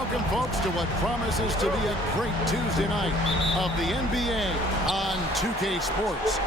Welcome, folks, to what promises to be a great Tuesday night of the NBA on 2K Sports.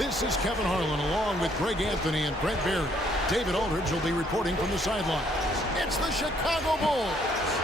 This is Kevin Harlan along with Greg Anthony and Brett Barry. David Aldridge will be reporting from the sidelines. It's the Chicago Bulls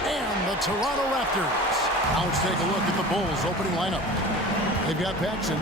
and the Toronto Raptors. Now let's take a look at the Bulls' opening lineup. They've got Paxson.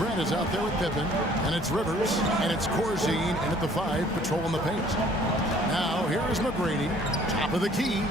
Grant is out there with Pippen, and it's Rivers, and it's Corzine, and at the 5, patrolling the paint. Now, here is McGrady, top of the key.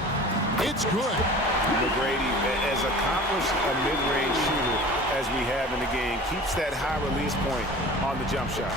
It's good. McGrady, as accomplished a mid-range shooter as we have in the game, keeps that high release point on the jump shot.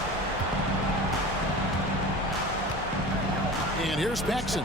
And here's Paxson.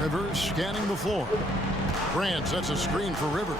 Rivers scanning the floor. Grant sets a screen for Rivers.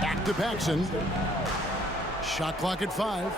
Back to Paxson. Shot clock at 5.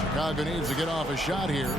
Chicago needs to get off a shot here.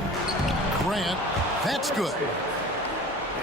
Grant, that's good.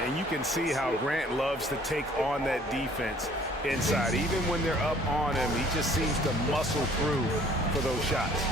And you can see how Grant loves to take on that defense inside. Even when they're up on him, he just seems to muscle through for those shots.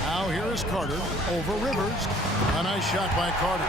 Now here is Carter over Rivers. A nice shot by Carter.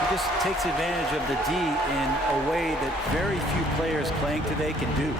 He just takes advantage of the D in a way that very few players playing today can do.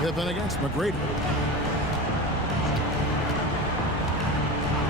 Pippen against McGrady.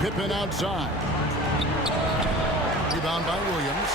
Pippen outside. Rebound by Williams.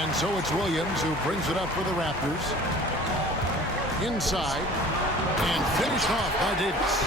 And so it's Williams who brings it up for the Raptors. Inside. And finished off by Davis.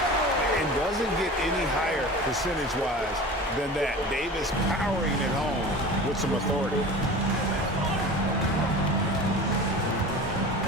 And doesn't get any higher percentage-wise than that. Davis powering it home with some authority.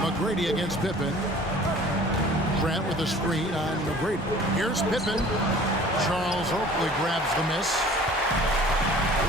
McGrady against Pippen. Grant with a screen on McGrady. Here's Pippen. Charles Oakley grabs the miss.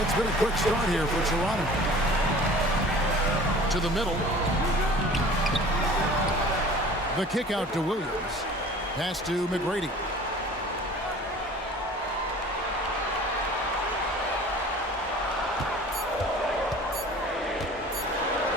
It's been a quick start here for Toronto. To the middle. The kick out to Williams. Pass to McGrady.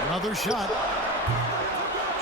Another shot.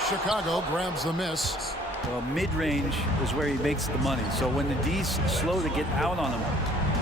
Chicago grabs the miss. Well, mid-range is where he makes the money. So when the D's slow to get out on him,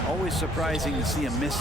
always surprising to see him miss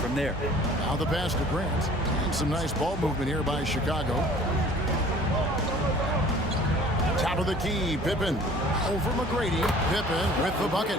from there. Now the pass to Grant. And some nice ball movement here by Chicago. Top of the key, Pippen. Over McGrady. Pippen with the bucket.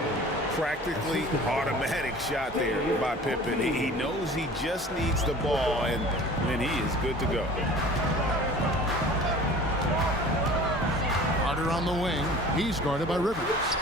Practically automatic shot there by Pippen. He knows he just needs the ball, and then he is good to go. Carter on the wing. He's guarded by Rivers.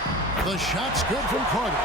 The shot's good from Carter.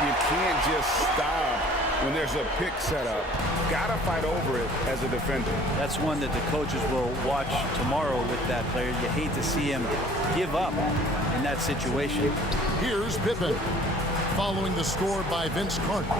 You can't just stop when there's a pick set up. Gotta fight over it as a defender. That's one that the coaches will watch tomorrow with that player. You hate to see him give up in that situation. Here's Pippen. Following the score by Vince Carter.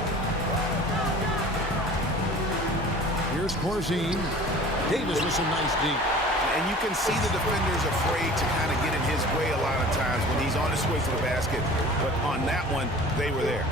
Here's Corzine. Davis with some nice D. And you can see the defender's afraid to kind of get in his way a lot of times when he's on his way to the basket. But on that one, they were there.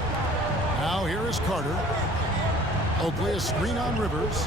Now here is Carter. Oakley a screen on Rivers.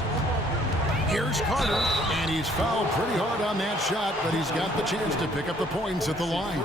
Here's Carter. And he's fouled pretty hard on that shot, but he's got the chance to pick up the points at the line.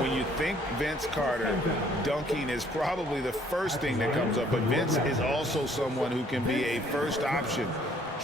When you think Vince Carter, dunking is probably the first thing that comes up. But Vince is also someone who can be a first option.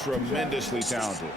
Tremendously talented.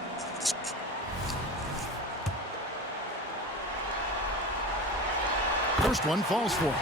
First one falls for him.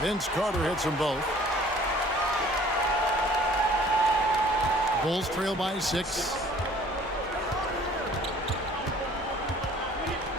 Vince Carter hits them both. Bulls trail by 6.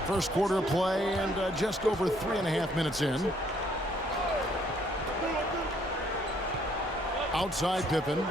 First quarter of play and just over 3.5 minutes in. Outside Pippen.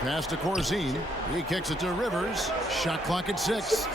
Pass to Corzine. He kicks it to Rivers. Shot clock at 6.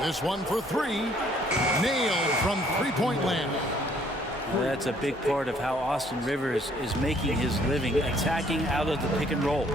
This one for 3. Nailed from three-point land. Well, that's a big part of how Austin Rivers is making his living, attacking out of the pick and roll.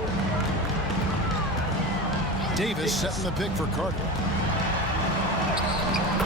Davis setting the pick for Carter.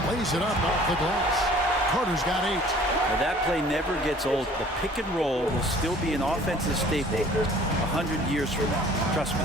Lays it up off the glass. Carter's got 8. Now, that play never gets old. The pick and roll will still be an offensive staple 100 years from now. Trust me.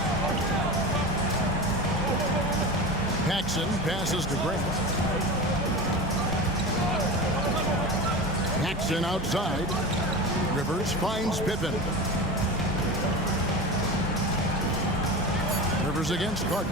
Paxson passes to Grant. Paxson outside. Rivers finds Pippen. Rivers against Carter.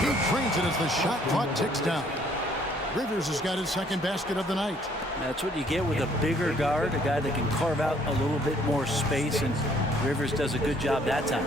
He trains it as the shot clock ticks down. Rivers has got his second basket of the night. That's what you get with a bigger guard, a guy that can carve out a little bit more space, and Rivers does a good job that time.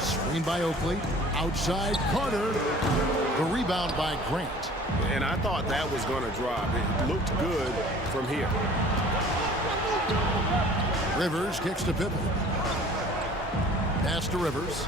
Screen by Oakley. Outside Carter. The rebound by Grant. And I thought that was going to drop. It looked good from here. Rivers kicks to Pippen. Pass to Rivers.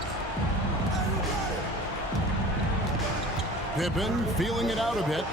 Pippen feeling it out a bit.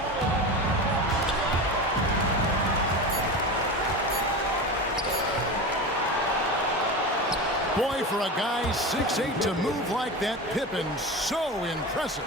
Boy, for a guy 6'8" to move like that, Pippen, so impressive.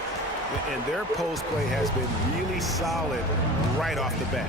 And their post play has been really solid right off the bat.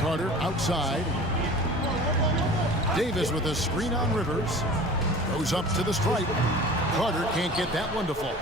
Carter outside. Davis with a screen on Rivers. Goes up to the stripe. Carter can't get that one to fall.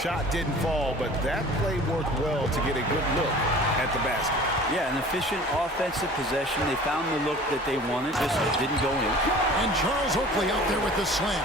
Shot didn't fall, but that play worked well to get a good look at the basket. Yeah, an efficient offensive possession. They found the look that they wanted, just didn't go in. And Charles Oakley out there with the slam.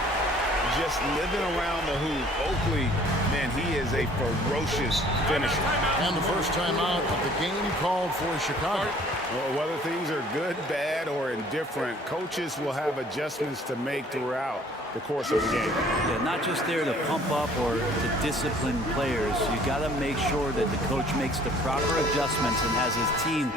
Just living around the hoop. Oakley, man, he is a ferocious finisher. And the first time out of the game called for Chicago. Well, whether things are good, bad, or indifferent, coaches will have adjustments to make throughout the course of the game. Yeah, not just there to pump up or to discipline players. You got to make sure that the coach makes the proper adjustments and has his team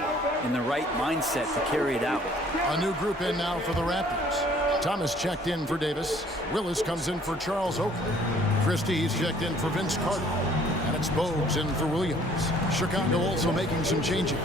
in the right mindset to carry it out. A new group in now for the Raptors. Thomas checked in for Davis. Willis comes in for Charles Oakley. Christie's checked in for Vince Carter. And it's Bogues in for Williams. Chicago also making some changes.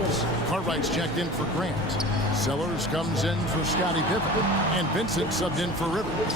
Cartwright's checked in for Grant. Sellers comes in for Scottie Pippen. And Vincent subbed in for Rivers.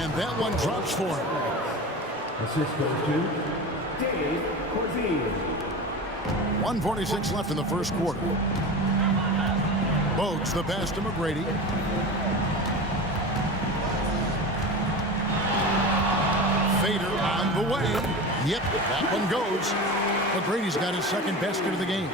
And that one drops for him. Assist goes to Dave Corzine. 1:46 left in the first quarter. Bogues the pass to McGrady. Fader on the way. Yep, that one goes. McGrady's got his second basket of the game.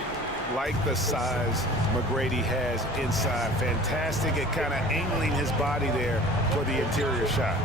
Like the size McGrady has inside. Fantastic at kind of angling his body there for the interior shot.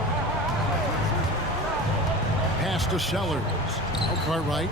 Pass to Sellers. Now Cartwright.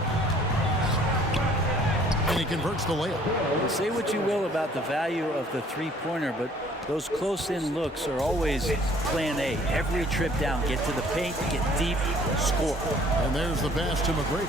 And he converts the layup. Well, say what you will about the value of the three-pointer, but those close-in looks are always plan A. Every trip down, get to the paint, get deep, score. And there's the pass to McGrady.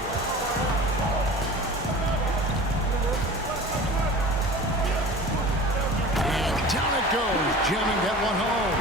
And down it goes, jamming that one home.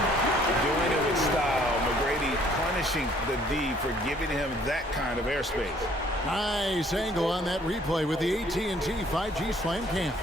Doing it with style. McGrady punishing the D for giving him that kind of airspace. Nice angle on that replay with the AT&T 5G Slam Cam.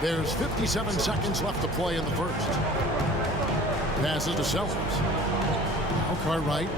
There's 57 seconds left to play in the first. Passes to Sellers. Now Cartwright.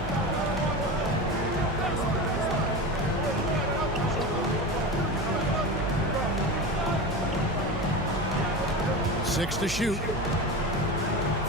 Six to shoot.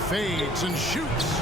Fades and shoots.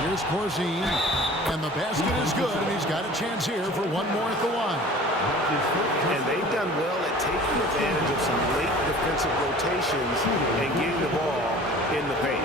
Here's Corzine. And the basket is good, and he's got a chance here for one more at the line. And they've done well at taking advantage of some late defensive rotations and getting the ball in the paint.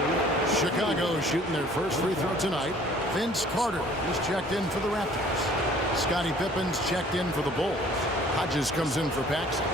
Chicago shooting their first free throw tonight. Vince Carter is checked in for the Raptors. Scottie Pippen's checked in for the Bulls. Hodges comes in for Paxson.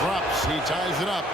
Drops. He ties it up.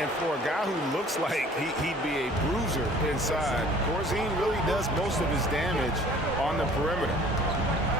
And for a guy who looks like he'd be a bruiser inside, Corzine really does most of his damage on the perimeter.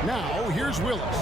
Now, here's Willis.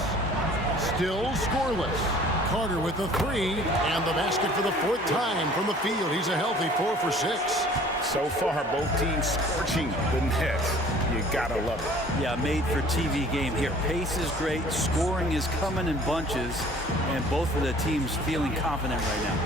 Still scoreless. Carter with the three, and the basket for the fourth time from the field. He's a healthy 4 for 6. So far, both teams scorching the nets. You gotta love it. Yeah, made for TV game here. Pace is great. Scoring is coming in bunches. And both of the teams feeling confident right now.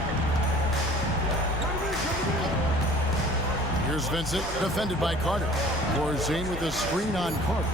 Here's Vincent, defended by Carter. Corzine with a screen on Carter.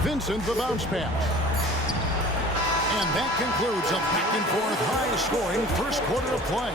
Vincent, the bounce pass. And that concludes a back-and-forth, high-scoring first quarter of play.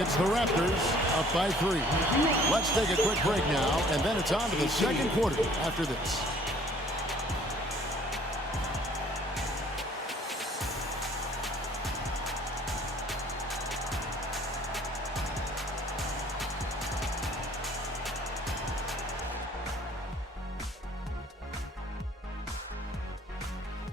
It's the Raptors up by 3. Let's take a quick break now, and then it's on to the second quarter after this.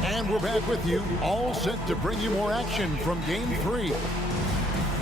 And we're back with you, all set to bring you more action from Game 3.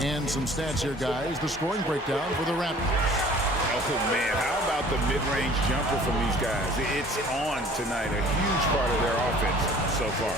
And some stats here, guys. The scoring breakdown for the Raptors. Oh, man, how about the mid-range jumper from these guys? It's on tonight, a huge part of their offense so far.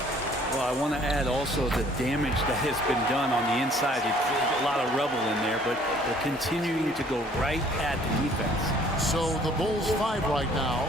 Well, I want to add also the damage that has been done on the inside. It's a lot of rubble in there, but they're continuing to go right at the defense. So the Bulls 5 right now.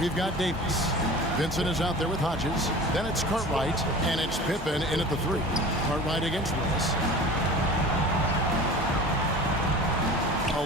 We've got Davis. Vincent is out there with Hodges. Then it's Cartwright, and it's Pippen in at the 3. Cartwright against Willis.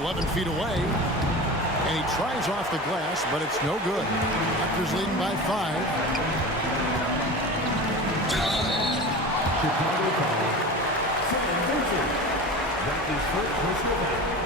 11 feet away. And he tries off the glass, but it's no good. Raptors leading by 5.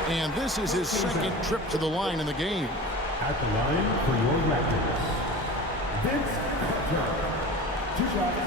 And this is his second trip to the line in the game. At the line for your Raptors, Vince Carter. 2 shots.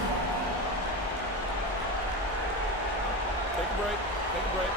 Take a break. Take a break.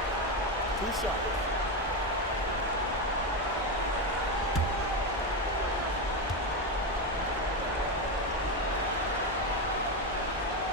2 shots.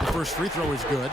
The first free throw is good.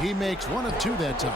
He makes 1 of 2 that time.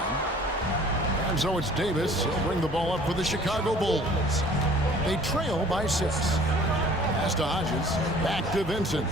And so it's Davis. He'll bring the ball up for the Chicago Bulls. They trail by 6. Pass to Hodges. Back to Vincent.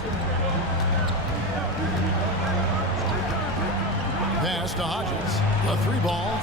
Pass to Hodges. A 3-ball.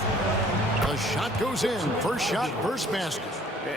The shot goes in. First shot, first basket.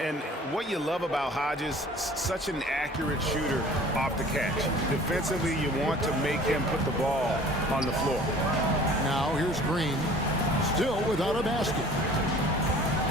And what you love about Hodges, such an accurate shooter off the catch. Defensively, you want to make him put the ball on the floor. Now here's Green. Still without a basket.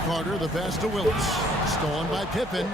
Carter, the pass to Willis. Stolen by Pippen.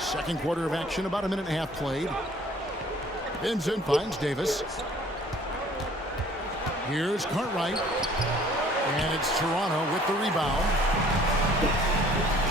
Second quarter of action, about a minute and a half played. Vincent finds Davis. Here's Cartwright. And it's Toronto with the rebound.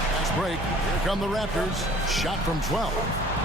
Fast break. Here come the Raptors. Shot from 12.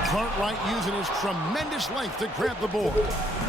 Cartwright using his tremendous length to grab the board.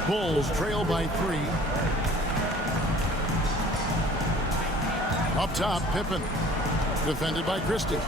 Bulls trail by 3. Up top, Pippen. Defended by Christie.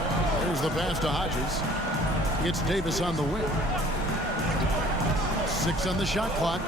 There's the pass to Hodges. It's Davis on the wing. 6 on the shot clock.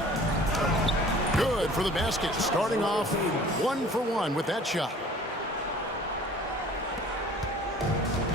Good for the basket. Starting off 1 for 1 with that shot.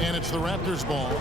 And it's the Raptors ball.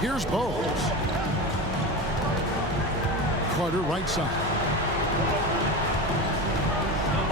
Here's Bowles. Carter right side.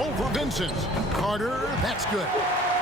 Over Vincent. Carter, that's good.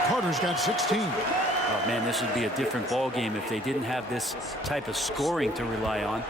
Carter's got 16. Oh, man, this would be a different ball game if they didn't have this type of scoring to rely on.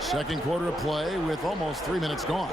Second quarter of play with almost 3 minutes gone.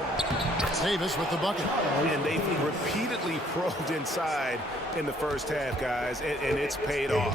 Davis with the bucket. And they've repeatedly probed inside in the first half, guys, and it's paid off.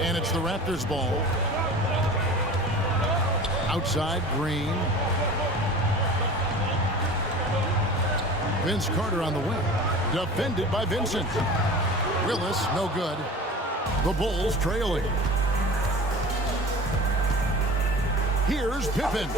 And it's the Raptors ball. Outside, Green. Vince Carter on the wing. Defended by Vincent. Willis, no good. The Bulls trailing. Here's Pippen.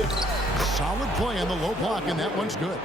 Solid play on the low block, and that one's good.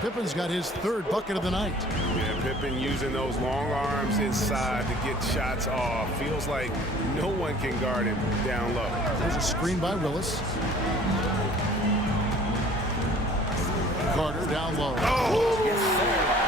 Pippen's got his third bucket of the night. Yeah, Pippen using those long arms inside to get shots off. Feels like no one can guard him down low. There's a screen by Willis. Carter down low. Oh! Yes, sir.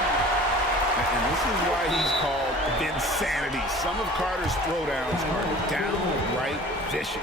And this is why he's called Vinsanity. Some of Carter's throwdowns are downright vicious.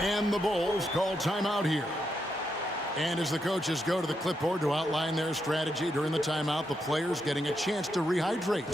And the Bulls call timeout here. And as the coaches go to the clipboard to outline their strategy during the timeout, the players getting a chance to rehydrate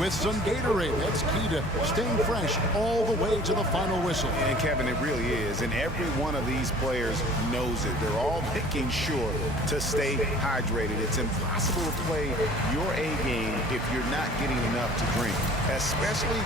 with some Gatorade. That's key to staying fresh all the way to the final whistle. And Kevin, it really is. And every one of these players knows it. They're all making sure to stay hydrated. It's impossible to play your A game if you're not getting enough to drink, especially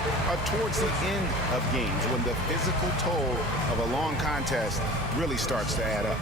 towards the end of games when the physical toll of a long contest really starts to add up.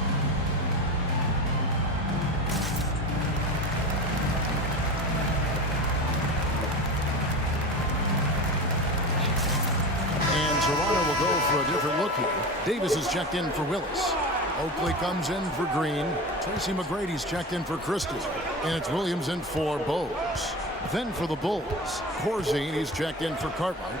Toronto will go for a different look here. Davis is checked in for Willis. Oakley comes in for Green. Tracy McGrady's checked in for Christie. And it's Williams in for Bowes. Then for the Bulls, Corzine, he's checked in for Cartwright.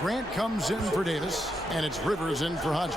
Grant comes in for Davis. And it's Rivers in for Hodges.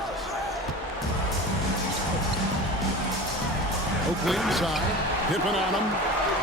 Oakley inside. Pippen on him.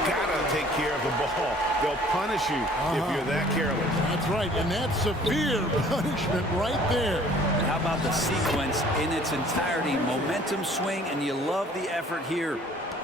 Gotta take care of the ball. They'll punish you if you're that careless. That's right, and that's severe punishment right there. And how about the sequence in its entirety? Momentum swing, and you love the effort here.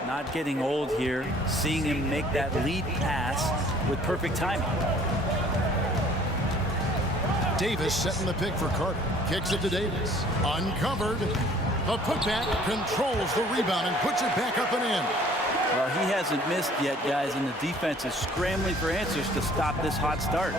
Not getting old here. Seeing him make that lead pass with perfect timing. Davis setting the pick for Carter. Kicks it to Davis. Uncovered. The putback controls the rebound and puts it back up and in. Well, he hasn't missed yet, guys, and the defense is scrambling for answers to stop this hot start.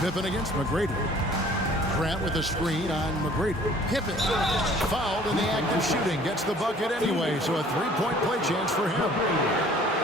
Pippen against McGrady. Grant with a screen on McGrady. Pippen fouled in the act of shooting. Gets the bucket anyway, so a three-point play chance for him.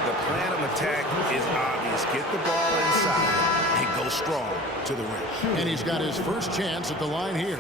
The plan of attack is obvious. Get the ball inside and go strong to the rim. And he's got his first chance at the line here.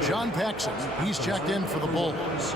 John Paxson, he's checked in for the Bulls.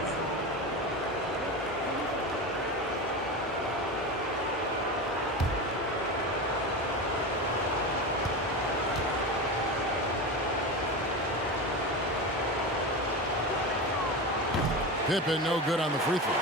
Pippen no good on the free throw.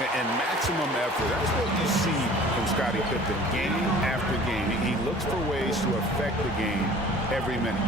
And maximum effort. That's what you see from Scottie Pippen game after game. He looks for ways to affect the game every minute.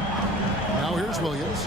Now here's Williams.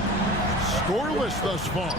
Scoreless thus far.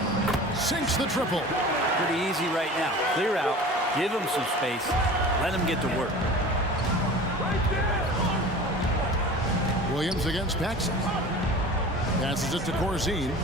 Sinks the triple. Pretty easy right now. Clear out. Give him some space. Let him get to work. Williams against Paxson. Passes it to Corzine.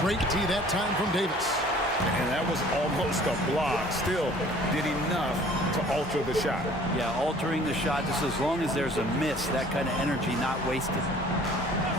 Great tee that time from Davis. And that was almost a block. Still did enough to alter the shot. Yeah, altering the shot just as long as there's a miss. That kind of energy not wasted.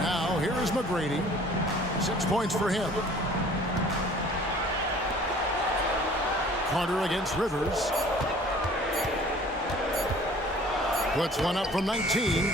Now here is McGrady. 6 points for him. Carter against Rivers. Puts one up from 19.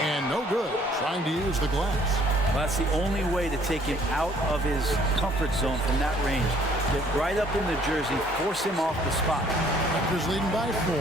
And no good. Trying to use the glass. Well, that's the only way to take him out of his comfort zone from that range. Get right up in the jersey, force him off the spot. Raptors leading by 4.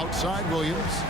Outside Williams.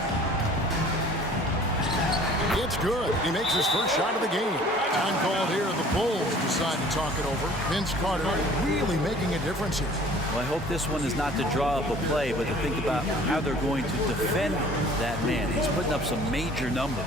It's good. He makes his first shot of the game. Time called here. The Bulls decide to talk it over. Vince Carter really making a difference here. Well, I hope this one is not to draw up a play, but to think about how they're going to defend that man. He's putting up some major numbers.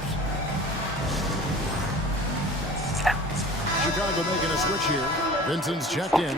Chicago making a switch here. Vincent's checked in.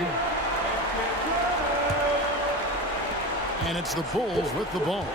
And it's the Bulls with the ball.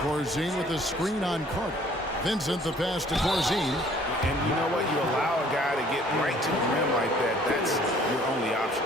Corzine with the screen on Carter. Vincent, the pass to Corzine. And you know what? You allow a guy to get right to the rim like that. That's your only option.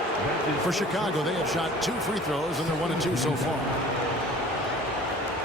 For Chicago, they have shot 2 free throws, and they're 1 of 2 so far.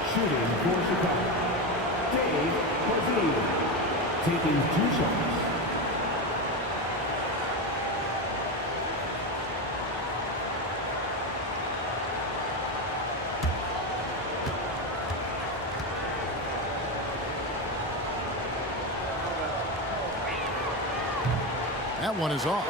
Shooting for Chicago, Dave Corzine, taking 2 shots. That one is off.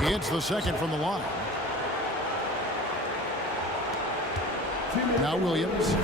He hits the second from the line. Now Williams.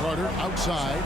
Carter outside.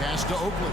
Pass to Oakley.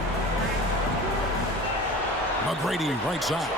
McGrady right side.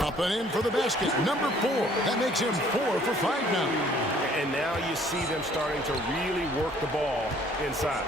Up and in for the basket. Number 4. That makes him 4 for 5 now. And now you see them starting to really work the ball inside.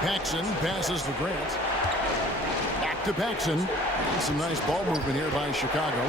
Paxson passes to Grant. Back to Paxson. And some nice ball movement here by Chicago.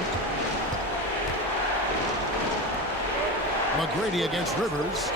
McGrady against Rivers.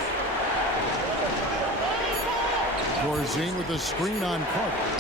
Corzine with the screen on Carter.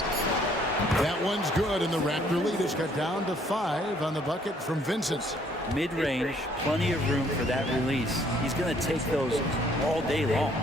That one's good, and the Raptor lead is cut down to 5 on the bucket from Vincent. Mid-range, plenty of room for that release. He's going to take those all day long.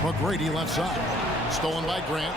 McGrady left side. Stolen by Grant.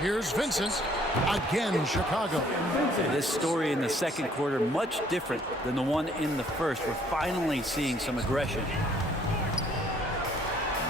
Here's Vincent. Again, Chicago. This story in the second quarter, much different than the one in the first. We're finally seeing some aggression.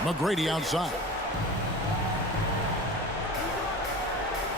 McGrady outside.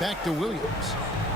Back to Williams.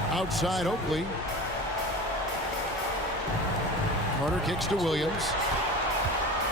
Outside Oakley. Carter kicks to Williams.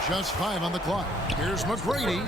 Just 5 on the clock. Here's McGrady.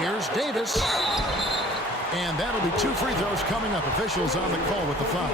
Here's Davis. And that'll be 2 free throws coming up. Officials on the call with the foul.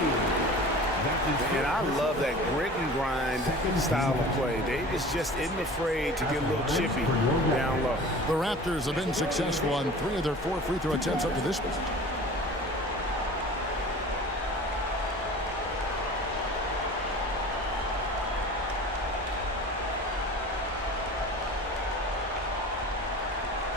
And I love that grit and grind style of play. Davis just isn't afraid to get a little chippy down low. The Raptors have been successful on 3 of their 4 free throw attempts up to this point.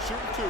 Shooting 2.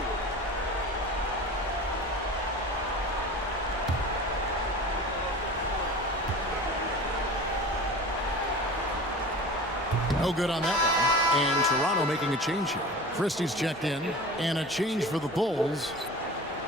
No good on that one. And Toronto making a change here. Christie's checked in. And a change for the Bulls.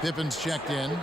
Pippen's checked in.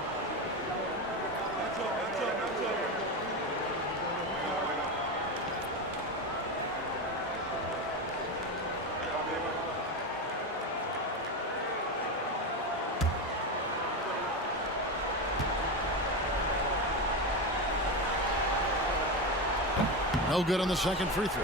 No good on the second free throw.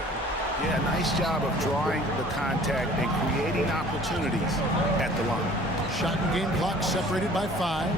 Yeah, nice job of drawing the contact and creating opportunities at the line. Shot and game clock separated by 5.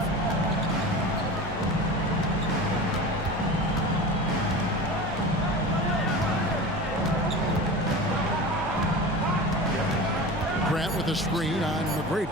Grant with a screen on McGrady.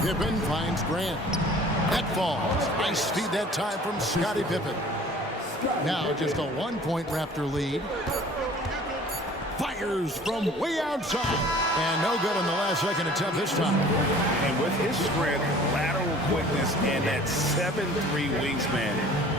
Pippen finds Grant. That falls. Nice feed that time from Scottie Pippen. Now just a 1-point Raptor lead. Fires from way outside. And no good on the last second attempt this time. And with his strength, lateral quickness, and that 7'3" wingspan,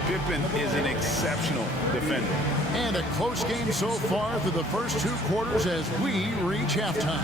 Pippen is an exceptional defender. And a close game so far through the first 2 quarters as we reach halftime.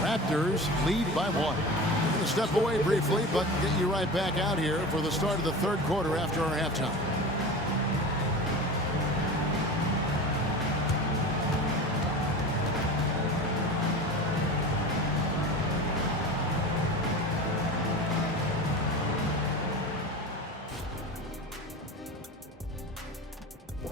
Raptors lead by 1. We're going to step away briefly, but get you right back out here for the start of the third quarter after our halftime.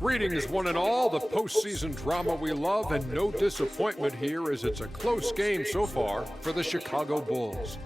Greetings, one and all. The postseason drama we love, and no disappointment here as it's a close game so far for the Chicago Bulls.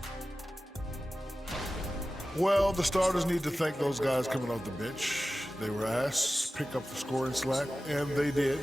Well, the starters need to thank those guys coming off the bench. They were asked to pick up the scoring slack, and they did.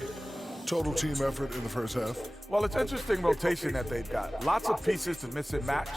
Total team effort in the first half. Well, it's interesting rotation that they've got. Lots of pieces to mix and match.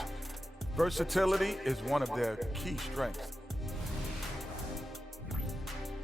Versatility is one of their key strengths.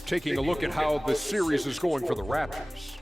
Taking a look at how the series is going for the Raptors.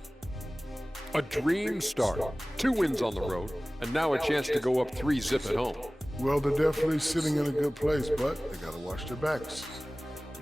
A dream start, 2 wins on the road, and now a chance to go up 3-0 at home. Well, they're definitely sitting in a good place, but they got to watch their backs.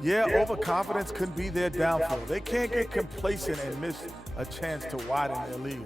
Yeah, overconfidence could be their downfall. They can't get complacent and miss a chance to widen their lead,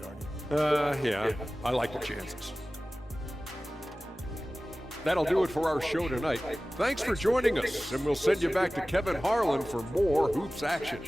Arnie. Yeah, I like the chances. That'll do it for our show tonight. Thanks for joining us, and we'll send you back to Kevin Harlan for more hoops action.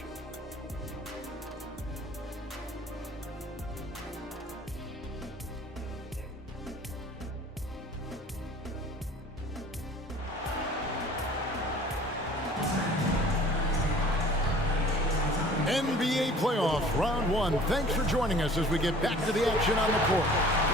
NBA playoff round 1. Thanks for joining us as we get back to the action on the court.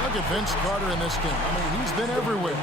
Look at Vince Carter in this game. I mean, he's been everywhere.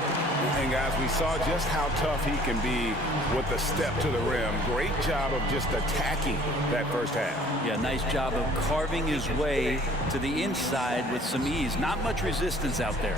And guys, we saw just how tough he can be with the step to the rim. Great job of just attacking that first half. Yeah, nice job of carving his way to the inside with some ease. Not much resistance out there.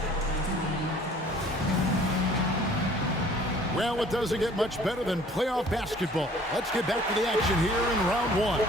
Well, it doesn't get much better than playoff basketball. Let's get back to the action here in round 1.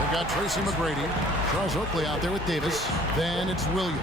We've got Tracy McGrady, Charles Oakley out there with Davis. Then it's Williams.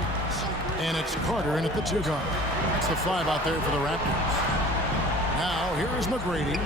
And it's Carter in at the 2 guard. That's the 5 out there for the Raptors. Now, here is McGrady.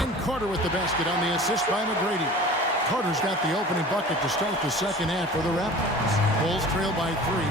And Carter with the basket on the assist by McGrady. Carter's got the opening bucket to start the second half for the Raptors. Bulls trail by 3.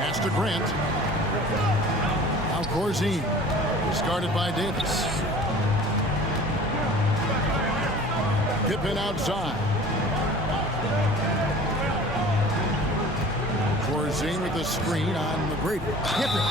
Pass to Grant. Now Corzine. Started by Davis. Pippen outside. Corzine with the screen on McGrady. Pippen.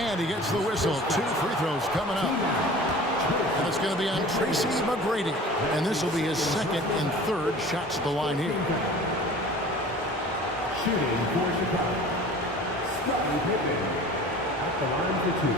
And he gets the whistle. 2 free throws coming up. And it's going to be on Tracy McGrady. And this will be his 2nd and 3rd shots at the line here. Shooting for Chicago. Scottie Pippen at the line for 2.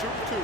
Shoot 2.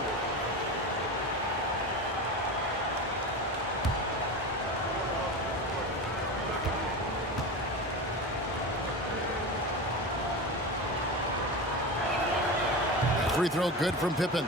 Free throw good from Pippen.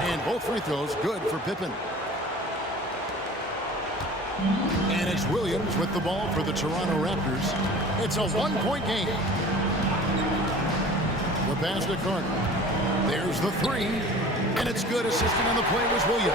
And both free throws good for Pippen. And it's Williams with the ball for the Toronto Raptors. It's a 1-point game. The pass to Carter. There's the 3. And it's good. Assisting on the play was Williams.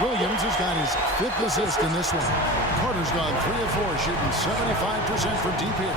Williams has got his 5th assist in this one. Carter's gone 3 of 4, shooting 75% from deep here.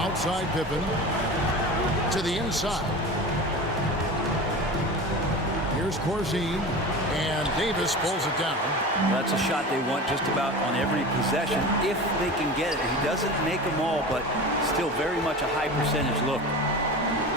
Outside Pippen. To the inside. Here's Corzine. And Davis pulls it down. That's a shot they want just about on every possession if they can get it. He doesn't make them all, but still very much a high percentage look.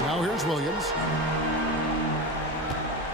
Now here's Williams.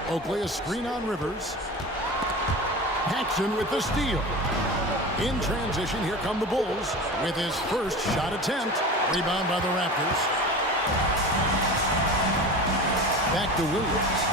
Oakley a screen on Rivers. Paxson with the steal. In transition, here come the Bulls with his first shot attempt. Rebound by the Raptors. Back to Williams.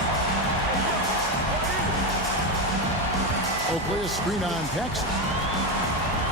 Oakley a screen on Paxson.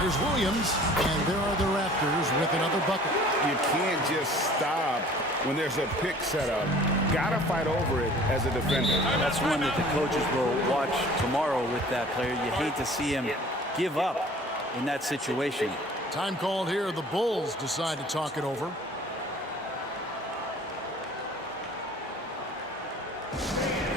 There's Williams, and there are the Raptors with another bucket. You can't just stop when there's a pick set up. Gotta fight over it as a defender. That's one that the coaches will watch tomorrow with that player. You hate to see him give up in that situation. Time called here. The Bulls decide to talk it over.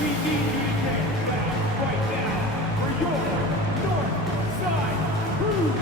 We need you to take right now for your North Side Crew.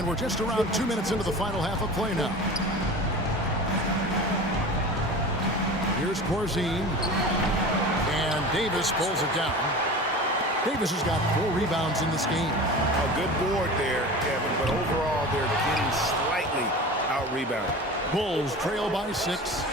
And we're just around 2 minutes into the final half of play now. Here's Corzine. And Davis pulls it down. Davis has got 4 rebounds in this game. A good board there, Kevin, but overall they're getting slightly out-rebounded. Bulls trail by 6.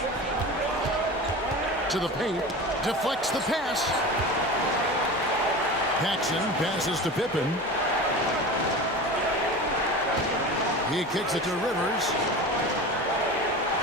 To the paint. Deflects the pass. Paxson passes to Pippen. He kicks it to Rivers.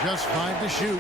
Just 5 to shoot.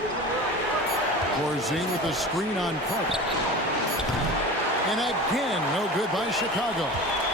Corzine with a screen on Carter. And again, no good by Chicago.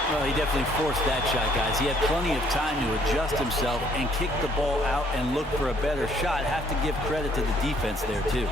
Well, he definitely forced that shot, guys. He had plenty of time to adjust himself and kick the ball out and look for a better shot. Have to give credit to the defense there, too.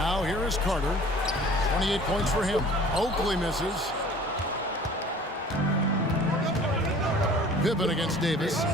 Now here is Carter. 28 points for him. Oakley misses. Pippen against Davis.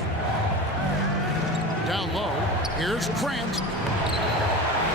Down low. Here's Grant.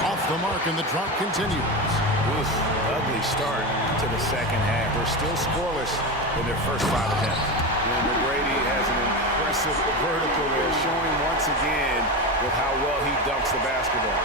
Off the mark, and the drop continues. Oof, ugly start to the second half. They're still scoreless in their first 5 attempts. And McGrady has an impressive vertical there, showing once again with how well he dunks the basketball.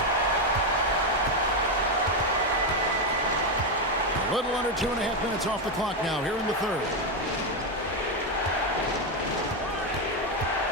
A little under 2.5 minutes off the clock now here in the third.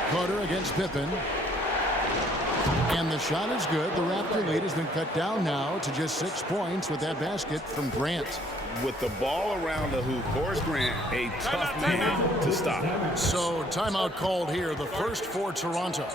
Carter against Pippen. And the shot is good. The Raptor lead has been cut down now to just 6 points with that basket from Grant. With the ball around the hoop, Horace Grant, a tough man to stop. So timeout called here, the first for Toronto.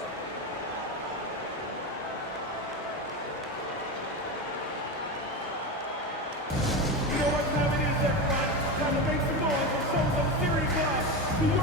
You know what time it is, everyone? Time to make some noise for show some series love to your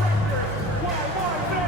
Raptors. YYZ!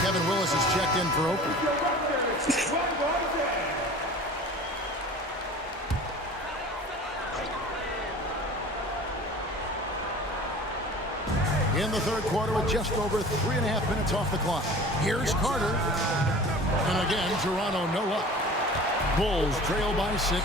Kevin Willis is checked in for Oakland. In the third quarter with just over 3.5 minutes off the clock. Here's Carter. And again, Toronto no up. Bulls trail by 6.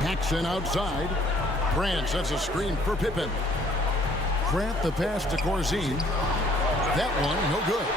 Paxson outside. Grant sets a screen for Pippen. Grant the pass to Corzine. That one, no good.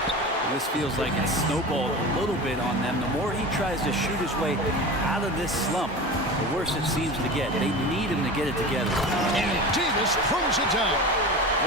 This feels like it's snowballed a little bit on them. The more he tries to shoot his way out of this slump, the worse it seems to get. They need him to get it together. And Davis throws it down.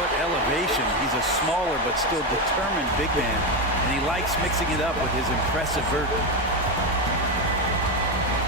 What elevation. He's a smaller but still determined big man, and he likes mixing it up with his impressive vert.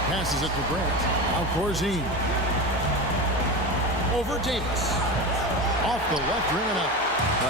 Passes it to Grant. Now Corzine. Over Davis. Off the left ring and out.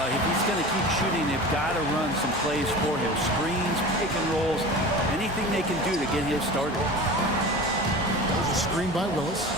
If he's going to keep shooting, they've got to run some plays for him. Screens, pick and rolls, anything they can do to get him started. There's a screen by Willis.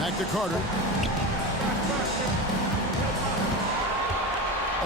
Back to Carter.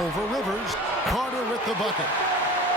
Over Rivers. Carter with the bucket.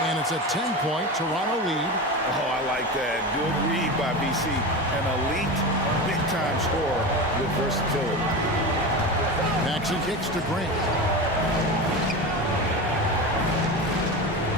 And it's a 10-point Toronto lead. Oh, I like that. Good read by BC. An elite, big-time scorer with versatility. Paxson kicks to Grant.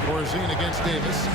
Corzine against Davis.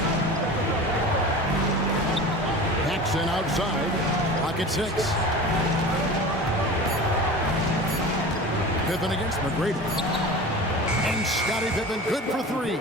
Paxson outside. Pocket 6. Pippen against McGrady. And Scottie Pippen good for 3.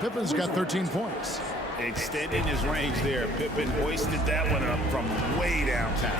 Pippen's got 13 points. Extending his range there. Pippen hoisted that one up from way downtown.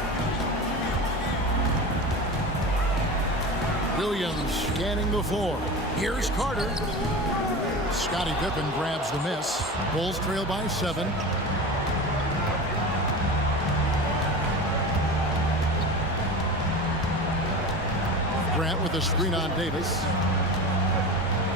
Williams scanning the floor. Here's Carter. Scottie Pippen grabs the miss. Bulls trail by 7. Grant with a screen on Davis.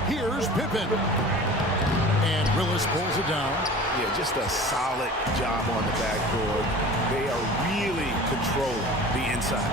Here's Pippen. And Willis pulls it down. Yeah, just a solid job on the backboard. They are really controlling the inside.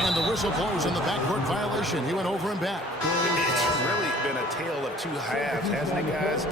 And the whistle blows in the backcourt violation. He went over and back. It's really been a tale of two halves, hasn't it, guys?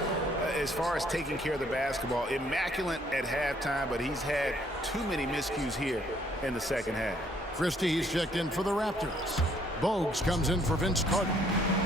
As far as taking care of the basketball, immaculate at halftime, but he's had too many miscues here in the second half. Christie's checked in for the Raptors. Bogues comes in for Vince Carter.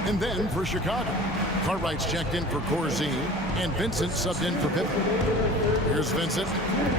And then for Chicago, Cartwright's checked in for Corzine, and Vincent subbed in for Pippen. Here's Vincent.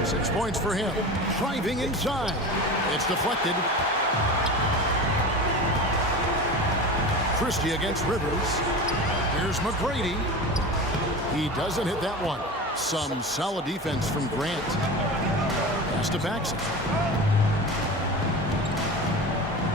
6 points for him. Driving inside. It's deflected. Christie against Rivers. Here's McGrady. He doesn't hit that one. Some solid defense from Grant. Pass to Baxter.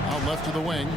Out left to the wing.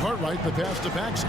Cartwright, the pass to Baxter.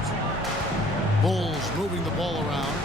Bulls moving the ball around.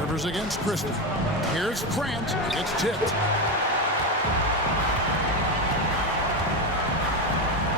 Rivers against Christie. Here's Grant. It's tipped.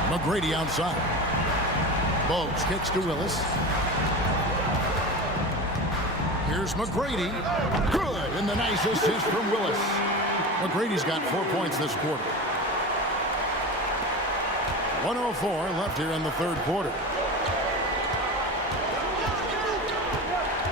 McGrady outside. Bogues kicks to Willis. Here's McGrady. Good, and the nice assist from Willis. McGrady's got 4 points this quarter. 1:04 left here in the third quarter.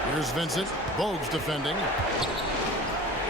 Here's Vincent. Bogues defending.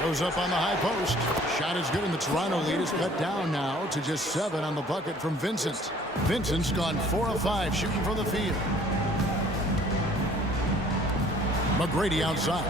Goes up on the high post. Shot is good, and the Toronto lead is cut down now to just 7 on the bucket from Vincent. Vincent's gone 4 of 5 shooting from the field. McGrady outside.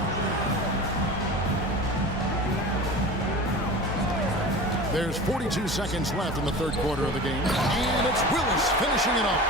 There's 42 seconds left in the third quarter of the game. And it's Willis finishing it off.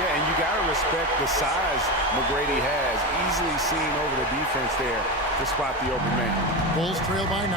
Yeah, and you got to respect the size McGrady has. Easily seen over the defense there to spot the open man. Bulls trail by 9.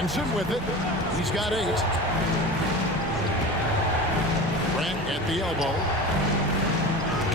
Vincent with it. He's got 8. Grant at the elbow.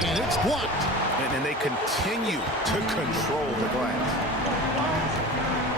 And it's blocked. And they continue to control the glass.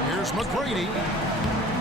Here's McGrady.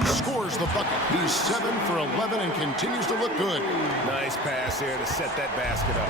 Scores the bucket. He's 7 for 11 and continues to look good. Nice pass there to set that basket up.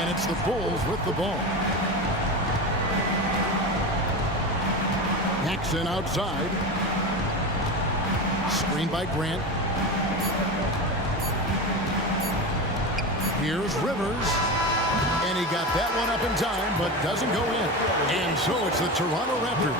And it's the Bulls with the ball. Jackson outside. Screen by Grant. Here's Rivers. And he got that one up in time, but doesn't go in. And so it's the Toronto Raptors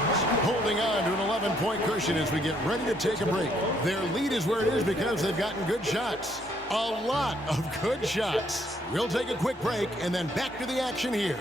holding on to an 11-point cushion as we get ready to take a break. Their lead is where it is because they've gotten good shots. A lot of good shots. We'll take a quick break and then back to the action here.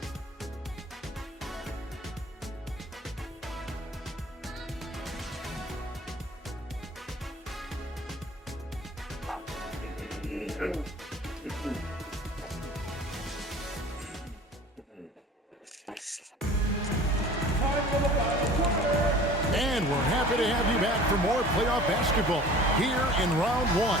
And we're happy to have you back for more playoff basketball here in round 1.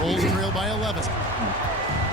Bulls trail by 11.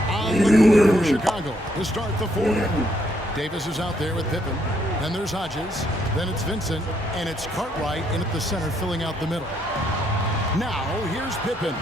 On the corner for Chicago to start the fourth. Davis is out there with Pippen. Then there's Hodges. Then it's Vincent. And it's Cartwright in at the center filling out the middle. Now here's Pippen.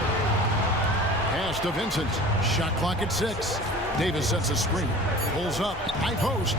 Pass to Vincent. Shot clock at 6. Davis sets a screen. Pulls up. High post.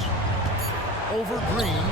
Over Green.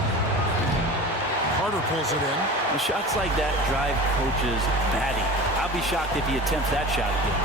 Carter pulls it in. The shots like that drive coaches batty. I'll be shocked if he attempts that shot again.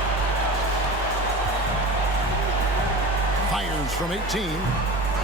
Fires from 18.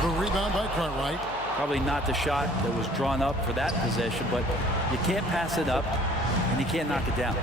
The rebound by Cartwright. Probably not the shot that was drawn up for that possession, but you can't pass it up, and you can't knock it down.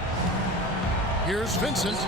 Here's Vincent.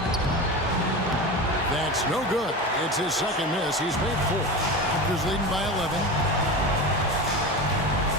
That's no good. It's his second miss. He's made 4. Raptors leading by 11.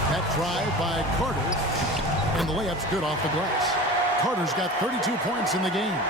That try by Carter. And the layup's good off the glass. Carter's got 32 points in the game.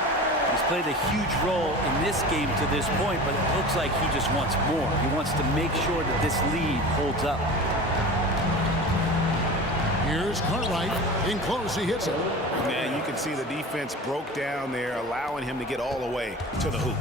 He's played a huge role in this game to this point, but it looks like he just wants more. He wants to make sure that this lead holds up. Here's Here's Cartwright. In close, he hits it. Man, you can see the defense broke down there, allowing him to get all the way to the hoop.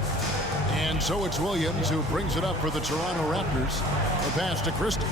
And so it's Williams who brings it up for the Toronto Raptors. The pass to Christie.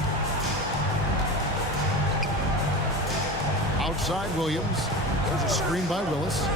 Outside Williams. There's a screen by Willis.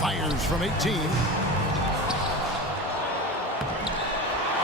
Fires from 18.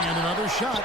And another shot.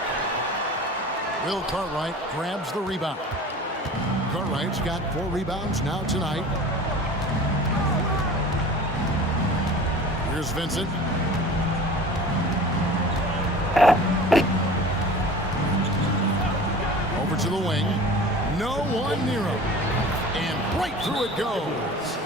Will Cartwright grabs the rebound. Cartwright's got 4 rebounds now tonight. Here's Vincent. Over to the wing. No one near him. And right through it goes.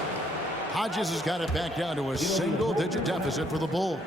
Hodges has got it back down to a single-digit deficit for the Bulls.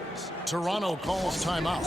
Toronto calls timeout.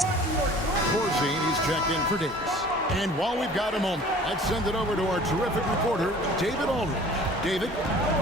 Corzine, he's checked in for Davis. And while we've got a moment, let's send it over to our terrific reporter, David Aldridge. David?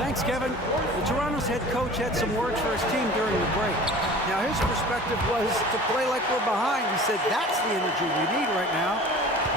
Thanks, Kevin. The Toronto's head coach had some words for his team during the break. Now, his perspective was to play like we're behind. He said, that's the energy we need right now.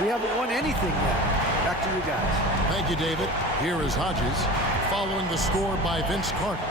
We haven't won anything yet. Back to you guys. Thank you, David. Here is Hodges, following the score by Vince Carter.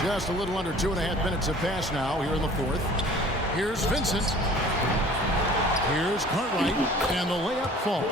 Just a little under 2.5 minutes have passed now here in the fourth. Here's Vincent. Here's Cartwright, and the layup falls.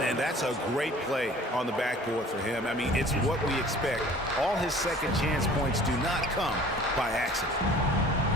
And that's a great play on the backboard for him. I mean, it's what we expect. All his second chance points do not come by accident.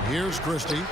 Here's Christie.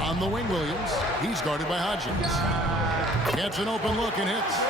On the wing, Williams. He's guarded by Hodges. Gets an open look and hits.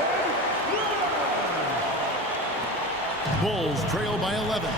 Bulls trail by 11.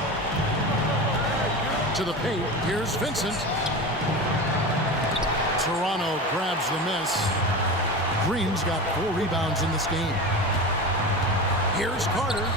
To the paint. Here's Vincent. Toronto grabs the miss. Green's got 4 rebounds in this game. Here's Carter.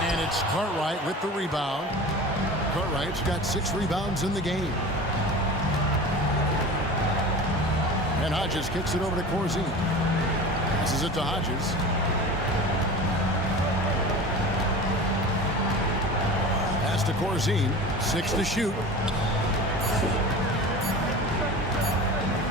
And it's Cartwright with the rebound. Cartwright's got 6 rebounds in the game. And Hodges kicks it over to Corzine. Passes it to Hodges. Pass to Corzine. 6 to shoot.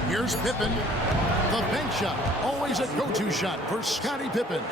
Here's Pippen. The bank shot. Always a go-to shot for Scottie Pippen.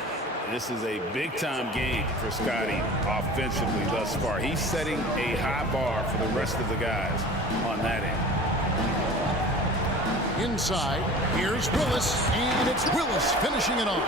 This is a big-time game for Scottie offensively thus far. He's setting a high bar for the rest of the guys on that end. Inside, here's Willis, and it's Willis finishing it off.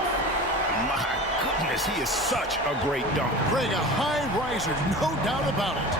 My goodness, he is such a great dunker. Greg, a high riser, no doubt about it.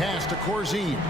Pass to Corzine.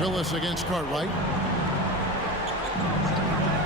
Willis against Cartwright.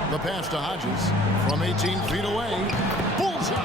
The pass to Hodges from 18 feet away. Bullseye.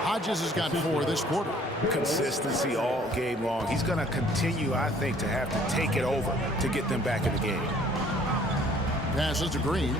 Hodges has got 4 this quarter. Consistency all game long. He's going to continue, I think, to have to take it over to get them back in the game. Passes to Green.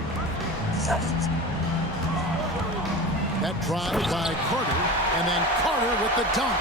That drive by Carter, and then Carter with the dunk.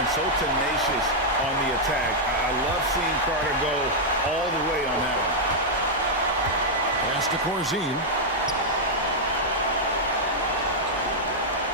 And so tenacious on the attack. I love seeing Carter go all the way on that one. Pass to Corzine.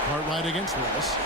Cartwright against Willis.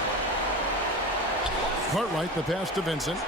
Cartwright, the pass to Vincent.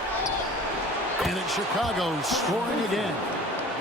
And it's Chicago scoring again.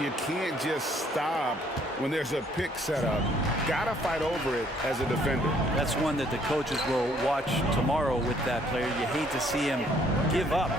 You can't just stop when there's a pick set up. Gotta fight over it as a defender. That's one that the coaches will watch tomorrow with that player. You hate to see him give up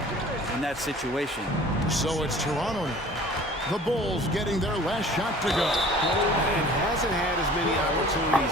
in that situation. So it's Toronto now. The Bulls getting their last shot to go. And hasn't had as many opportunities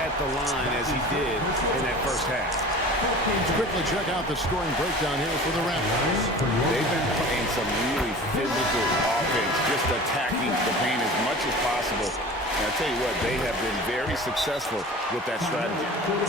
at the line as he did in that first half. Let's quickly check out the scoring breakdown here for the Raptors. They've been playing some really physical offense, just attacking the paint as much as possible. And I tell you what, they have been very successful with that strategy.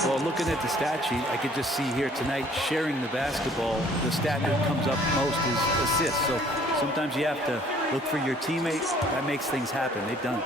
Well, looking at the stat sheet, I could just see here tonight sharing the basketball. The stat that comes up most is assists. So sometimes you have to look for your teammate. That makes things happen. They've done it.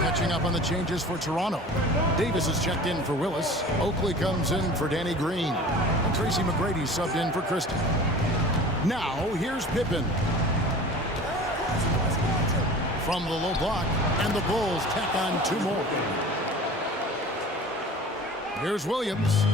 Catching up on the changes for Toronto. Davis is checked in for Willis. Oakley comes in for Danny Green. And Tracy McGrady subbed in for Christie. Now, here's Pippen. From the low block, and the Bulls tack on 2 more. Here's Williams.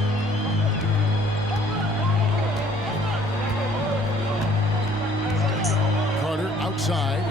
Carter outside. side.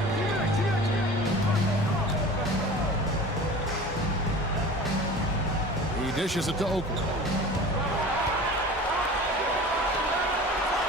He dishes it to Oakland.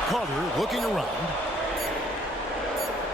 Carter looking around.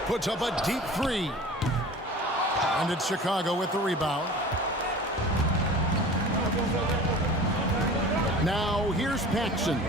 Puts up a deep three. And it's Chicago with the rebound. Now here's Paxson.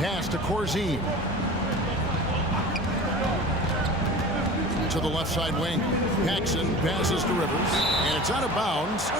Pass to Corzine. To the left side wing. Paxson passes to Rivers. And it's out of bounds.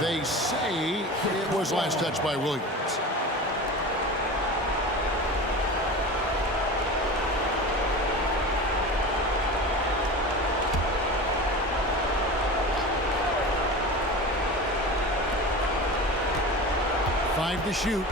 They say it was last touched by Williams. Five to shoot.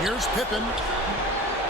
Here's Pippen.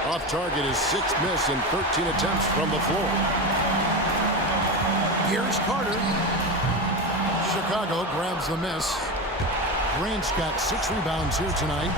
Off target, his 6th miss in 13 attempts from the floor. Here's Carter. Chicago grabs the miss. Grant's got 6 rebounds here tonight.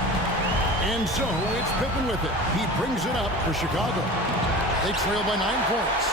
And so it's Pippen with it. He brings it up for Chicago. They trail by 9 points.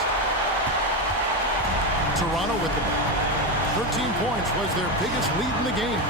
Toronto with the ball. 13 points was their biggest lead in the game.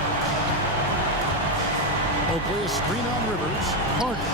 Oakley, a screen on Rivers. Carter.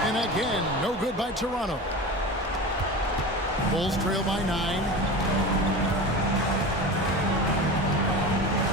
And again, no good by Toronto. Bulls trail by 9.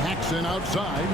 Paxson outside.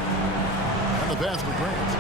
And the pass to Grant.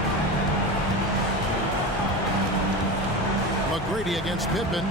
McGrady against Pippen.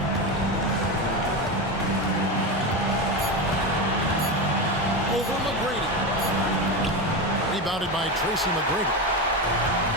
Over McGrady. Rebounded by Tracy McGrady.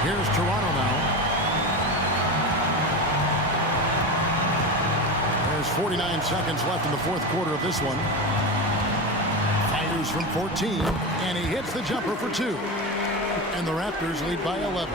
Here's Toronto now. There's 49 seconds left in the 4th quarter of this one. Fires from 14, and he hits the jumper for 2. And the Raptors lead by 11.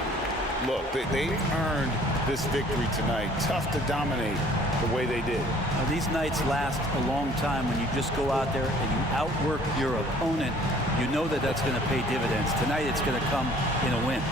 Look, they earned this victory tonight. Tough to dominate the way they did. Now, these nights last a long time when you just go out there and you outwork your opponent. You know that that's going to pay dividends. Tonight it's going to come in a win.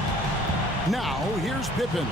Now here's Pippen.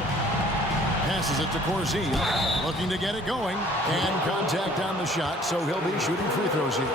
Passes it to Corzine. Looking to get it going. And contact on the shot, so he'll be shooting free throws here.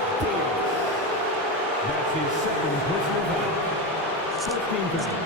That's his 2nd personal foul. 14 foul.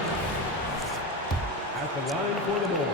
At the line for the ball.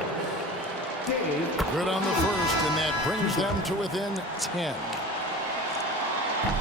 Good on the first, and that brings them to within 10.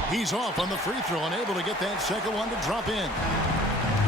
He's off on the free throw and able to get that second one to drop in.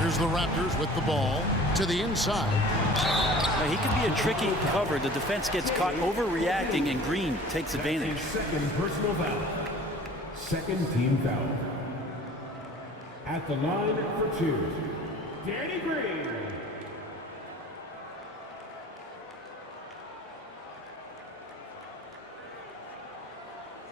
Here's the Raptors with the ball to the inside. Now, he can be a tricky cover. The defense gets caught overreacting, and Green takes advantage. That's his 2nd personal foul. 2nd team foul. At the line for 2, Danny Green.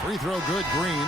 Free throw good, Green.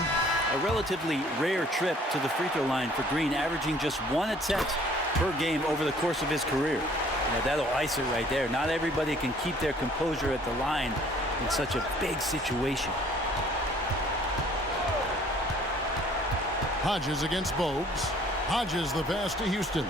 A relatively rare trip to the free throw line for Green, averaging just 1 attempt per game over the course of his career. Yeah, that'll ice it right there. Not everybody can keep their composure at the line in such a big situation. Hodges against Bogues. Hodges the pass to Houston.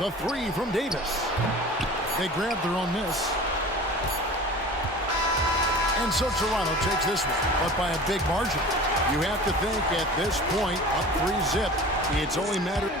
The 3 from Davis. They grabbed their own miss. And so Toronto takes this one, but by a big margin. You have to think at this point, up 3-zip, it's only mattered.